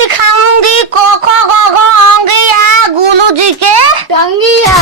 सिखाऊंगी cocoa गोगो अंगिया गुलू जी के टंगिया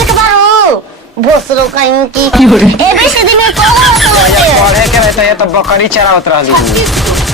एक बार भोसरो कहीं की एबीसीडी में पढ़े के रहते है तो बकरी चरावत रहली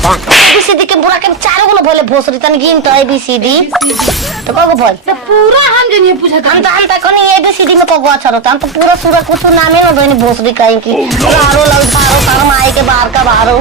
एबीसीडी के पूरा के चार गो बोले भोसरी तन गिन तो एबीसीडी तो कगो बोल तो पूरा हम जनिए पूछत हम तो कनी एबीसीडी में कगो अच्छा रहता हम तो पूरा सूरा कुछ नामे न दोनी भोसरी कहीं की बारो लग बारो शर्म आए के बाहर का बारो